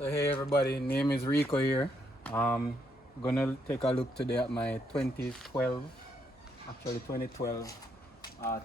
So hey everybody, name is Rico here. Gonna take a look today at my 2012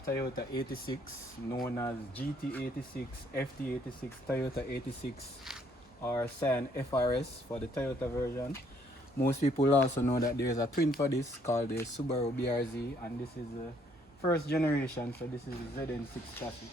Toyota 86, known as GT86, FT86, Toyota 86, or San FRS for the Toyota version. Most people also know that there's a twin for this called the Subaru BRZ, and this is the first generation, so this is the ZN6 chassis.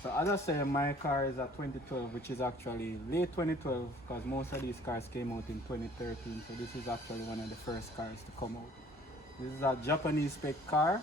So as I say, my car is a 2012, which is actually late 2012, because most of these cars came out in 2013, so this is actually one of the first cars to come out. This is a Japanese spec car,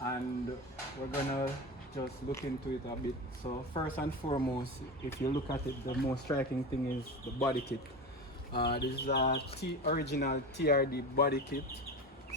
and we're gonna just look into it a bit. So first and foremost, if you look at it, the most striking thing is the body kit. This is a original TRD body kit.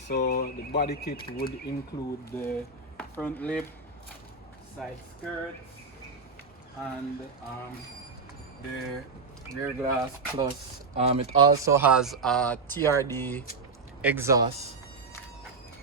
So the body kit would include the front lip, side skirts, and the rear glass, plus it also has a TRD exhaust.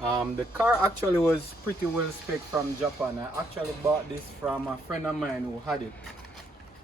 The car actually was pretty well spec from Japan. I actually bought this from a friend of mine who had it,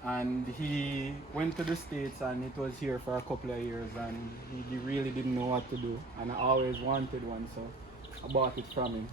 and he went to the States and it was here for a couple of years, and he really didn't know what to do, and I always wanted one, so I bought it from him.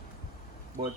But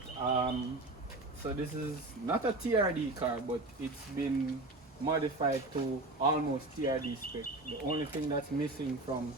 so this is not a TRD car, but it's been modified to almost TRD spec. The only thing that's missing from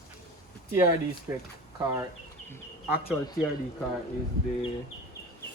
the TRD spec car, actual TRD car, is the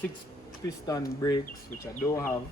6-piston brakes, which I don't have,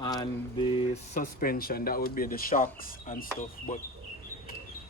and the suspension, that would be the shocks and stuff. But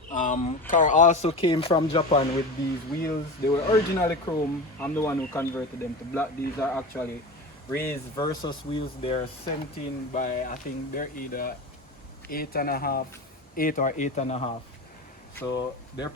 car also came from Japan with these wheels. They were originally chrome. I'm the one who converted them to black. These are actually raised Versus wheels. They're 17 by, I think they're either 8.5, 8 or 8.5. So they're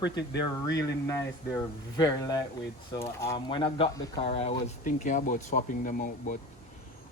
really nice. They're very lightweight. So when I got the car, I was thinking about swapping them out, but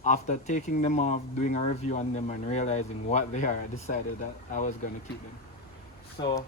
after taking them off, doing a review on them and realizing what they are, I decided that I was gonna keep them. So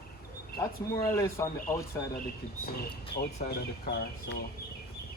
that's more or less on the outside of the kit. So outside of the car. So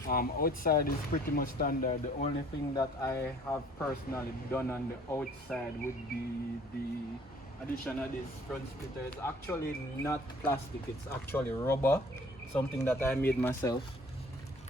outside is pretty much standard. The only thing that I have personally done on the outside would be the addition of this front splitter. It's actually not plastic, it's actually rubber, something that I made myself.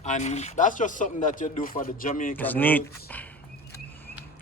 And that's just something that you do for the Jamaica It's roads. neat.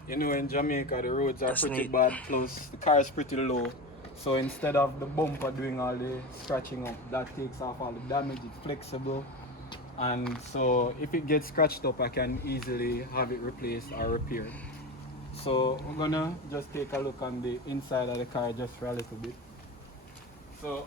You know, in Jamaica the roads are That's pretty neat. bad, plus the car is pretty low. So instead of the bumper doing all the scratching up, that takes off all the damage. It's flexible, and so if it gets scratched up, I can easily have it replaced or repaired. So we're gonna just take a look on the inside of the car just for a little bit. So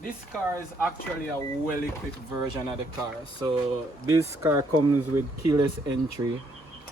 this car is actually a well-equipped version of the car. So this car comes with keyless entry,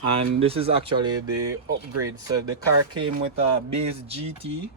and this is actually the upgrade. So the car came with a base GT,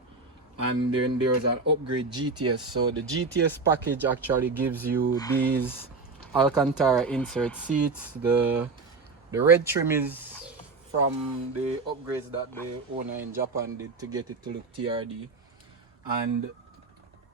and then there's an upgrade GTS. So the GTS package actually gives you these Alcantara insert seats. The red trim is from the upgrades that the owner in Japan did to get it to look TRD. And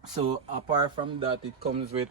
so apart from that, it comes with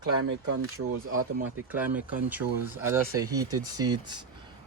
climate controls, automatic climate controls, as I say, heated seats,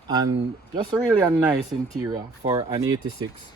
and just really a nice interior for an 86.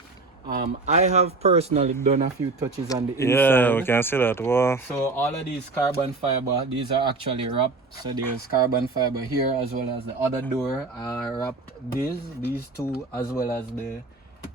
I have personally done a few touches on the inside. Yeah, we can see that. Wow. So all of these carbon fiber, these are actually wrapped. So there's carbon fiber here, as well as the other door are wrapped. These two, as well as the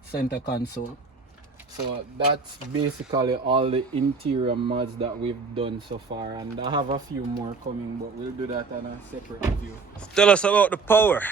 center console. So that's basically all the interior mods that we've done so far, and I have a few more coming, but we'll do that on a separate review. Tell us about the power.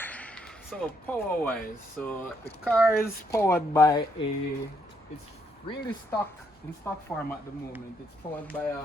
So power wise, so the car is powered by it's really in stock form at the moment. It's powered by a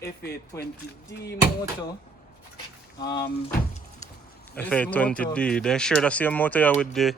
FA20D motor. This FA20D. Then share the same motor here with the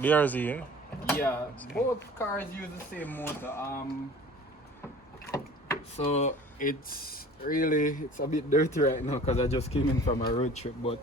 BRZ. Eh? Yeah, both cars use the same motor. So it's a bit dirty right now because I just came in from a road trip, but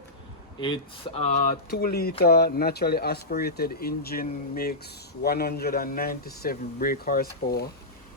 it's a 2-liter naturally aspirated engine, makes 197 brake horsepower,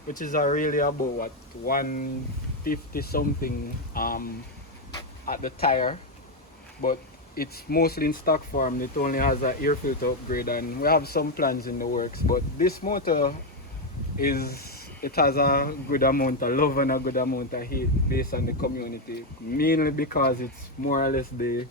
which is really about what, 150 something at the tire, but it's mostly in stock form. It only has an air filter upgrade, and we have some plans in the works. But this motor is it has a good amount of love and a good amount of hate based on the community. Mainly because it's more or less the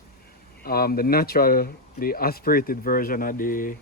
natural, the aspirated version of the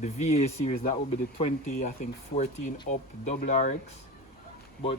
VA series. That would be the 20, I think 14 up double RX. But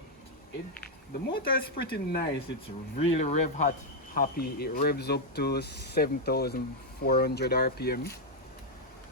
it the motor is pretty nice. It's really rev hot happy. It revs up to 7,400 RPM,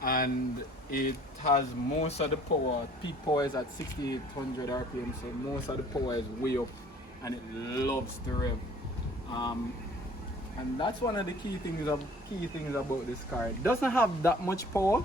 and it has most of the power. Peak power is at 6,800 RPM, so most of the power is way up, and it loves to rev. And that's one of the key things about this car. It doesn't have that much power,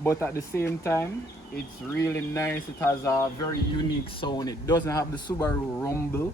but at the same time, it's really nice. It has a very unique sound. It doesn't have the Subaru rumble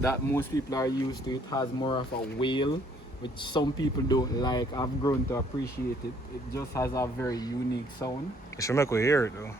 that most people are used to. It has more of a wail, which some people don't like. I've grown to appreciate it. It just has a very unique sound. You should make we hear it though.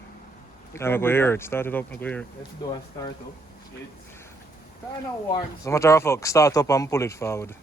Yeah, make we hear it. Start it up, make we hear it. Let's do a start up. It's kind of warm. So much of fuck, start up and pull it forward.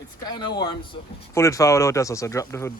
It's kind of warm, so Pull it forward out there, so drop the hood.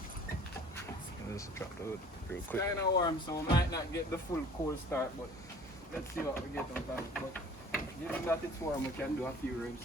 Just drop the hood real it's quick. kind of warm, so we might not get the full cold start, but let's see what we get out of it. But given that it's warm, we can do a few revs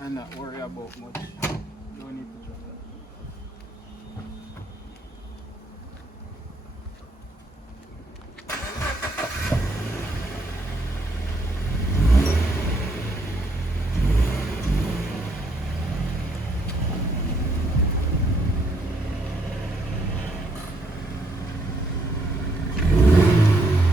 and not worry about much. Don't need to drop that.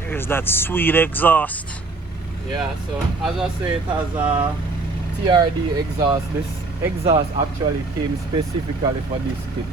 Here's that sweet exhaust. Yeah, so as I say, it has a TRD exhaust. This exhaust actually came specifically for this kit,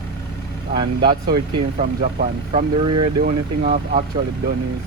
and that's how it came from Japan. From the rear, the only thing I've actually done is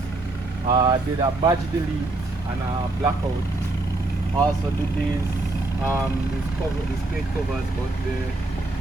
did a badge delete and a blackout. Also did these plate covers, but the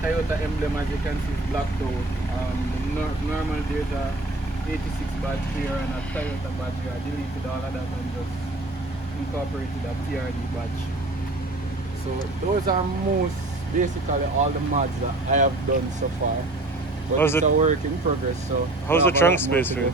Toyota emblem, as you can see, is blacked out. Normal there's a 86 badge here and a Toyota badge here. I deleted all of that and just incorporated a TRD badge. So those are basically all the mods that I have done so far. But it's a work in progress. So how's the trunk space for you?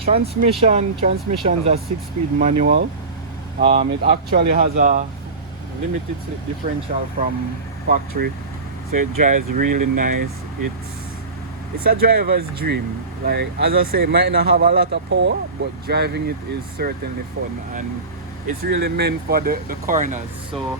Transmission's a 6-speed manual. It actually has a limited slip differential from factory, so it drives really nice. It's a driver's dream. Like, as I say, it might not have a lot of power, but driving it is certainly fun, and it's really meant for the corners. So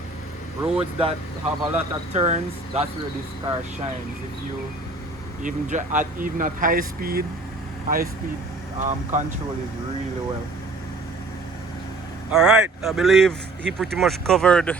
roads that have a lot of turns, that's where this car shines. If you even at high speed control is really well. Alright, I believe he pretty much covered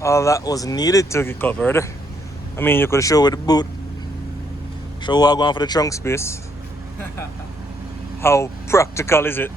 all that was needed to get covered. I mean, you could show with the boot. Show what I'm going for the trunk space. How practical is it?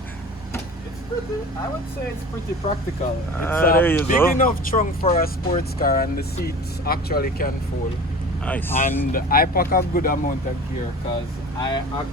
I would say it's pretty practical. It's there you big go. enough trunk for a sports car, and the seats actually can fold. Nice. And I pack a good amount of gear because I'm a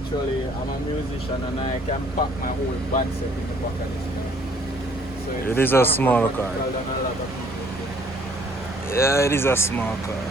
musician and I can pack my whole band set in the back of this car. So It is a small car. practical than a lot of people do. Yeah, it is a small car.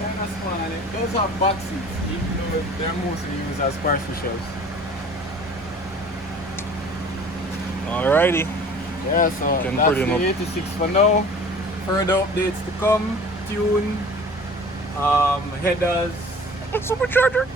Kind of small, and it does have back seats, even though they're mostly used as partials. Alrighty. Yeah, so Can that's put him the up. 86 for now. Further updates to come. Tune, headers, Supercharger.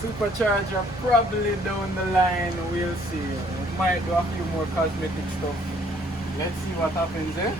supercharger probably down the line. We'll see. We might do a few more cosmetic stuff. Let's see what happens, eh?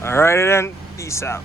Alrighty then. Peace out.